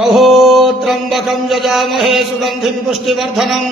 प्रभो त्र्यंबकं यजामहे सुगंधिं पुष्टिवर्धनम्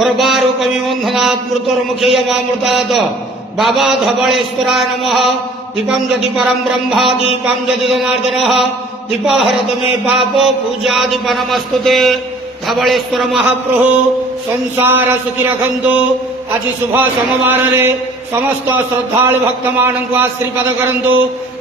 उर्वारुकमिव बन्धनात् मृत्युर्मुखेयमामृतात् बाबा धवलेश्वराय नमः। दीपं यदि परं ब्रह्म दीपं यदि जनार्दनः दीपहरतु मे पापो पूजादीप नमस्तुते। धवलेश्वर महाप्रभु संसार सुखी रखंतु। आज शुभ सोमवार समस्त श्रद्धालु भक्त मानक आशीर्वाद करंतु।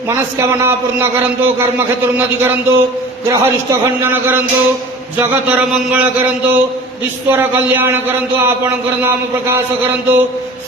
मनस्कामना पूर्ण करंतु। कर्म क्षेत्र उन्नति करंतु। ग्रहरिष्ठ खंडन करंतु। जगतर मंगल करंतु। ईश्वर कल्याण करंतु। आपणकर नाम प्रकाश करंतु।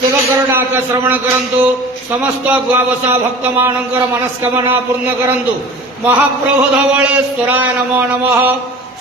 सेवकर डाक श्रवण करंतु। समस्त गुआवसा भक्त मानकर मनस्कामना पूर्ण करंतु। महाप्रभु धवलेश्वराय नमो नमः।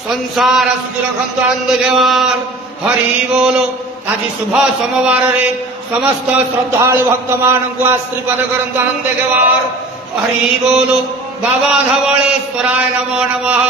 संसार सुखी रखंतु। आनंद व्यवहार हरि बोलो। आज शुभ सोमवार समस्त श्रद्धालु भक्त मानक आशीर्वाद करंतु। आनंद व्यवहार हरि बोलो। बाबा धवलेश्वराय नमो नमः।